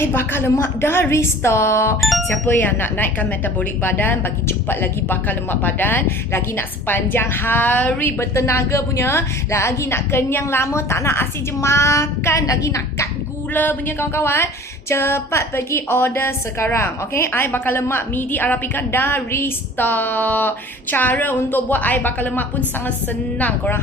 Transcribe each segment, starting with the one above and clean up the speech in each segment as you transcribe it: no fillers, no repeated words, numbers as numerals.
Air bakar lemak dah restock. Siapa yang nak naikkan metabolik badan, bagi cepat lagi bakar lemak badan, lagi nak sepanjang hari bertenaga punya, lagi nak kenyang lama, tak nak asyik je makan, lagi nak cut gula punya kawan-kawan, cepat pergi order sekarang. Okay, air bakar lemak midi Arabica dah restock. Cara untuk buat air bakar lemak pun sangat senang. Korang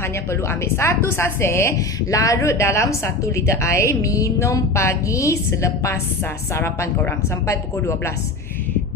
hanya perlu ambil satu sachet, larut dalam 1 liter air, minum pagi selepas sarapan korang sampai pukul 12.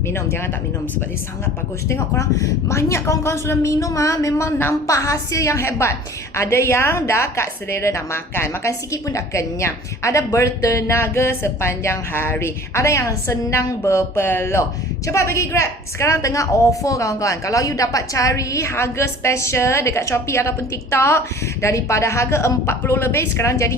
Minum, jangan tak minum sebab dia sangat bagus. Tengok korang, banyak kawan-kawan sudah minum memang nampak hasil yang hebat. Ada yang dah kat selera nak makan, makan sikit pun dah kenyang. Ada bertenaga sepanjang hari. Ada yang senang berpeluh. Cepat pergi Grab. Sekarang tengah offer kawan-kawan. Kalau you dapat cari harga special dekat Shopee ataupun TikTok, daripada harga 40 lebih sekarang jadi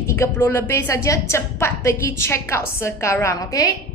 30 lebih saja. Cepat pergi check out sekarang, okay?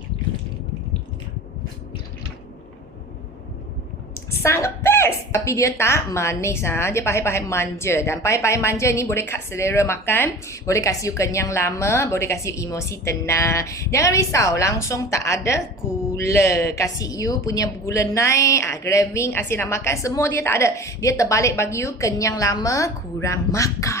Sangat best. Tapi dia tak manis. Dia pahit-pahit manja. Dan pahit-pahit manja ni boleh cut selera makan, boleh kasih you kenyang lama, boleh kasih you emosi tenang. Jangan risau, langsung tak ada gula. Kasih you punya gula naik, craving, asyik nak makan, semua dia tak ada. Dia terbalik bagi you kenyang lama, kurang makan.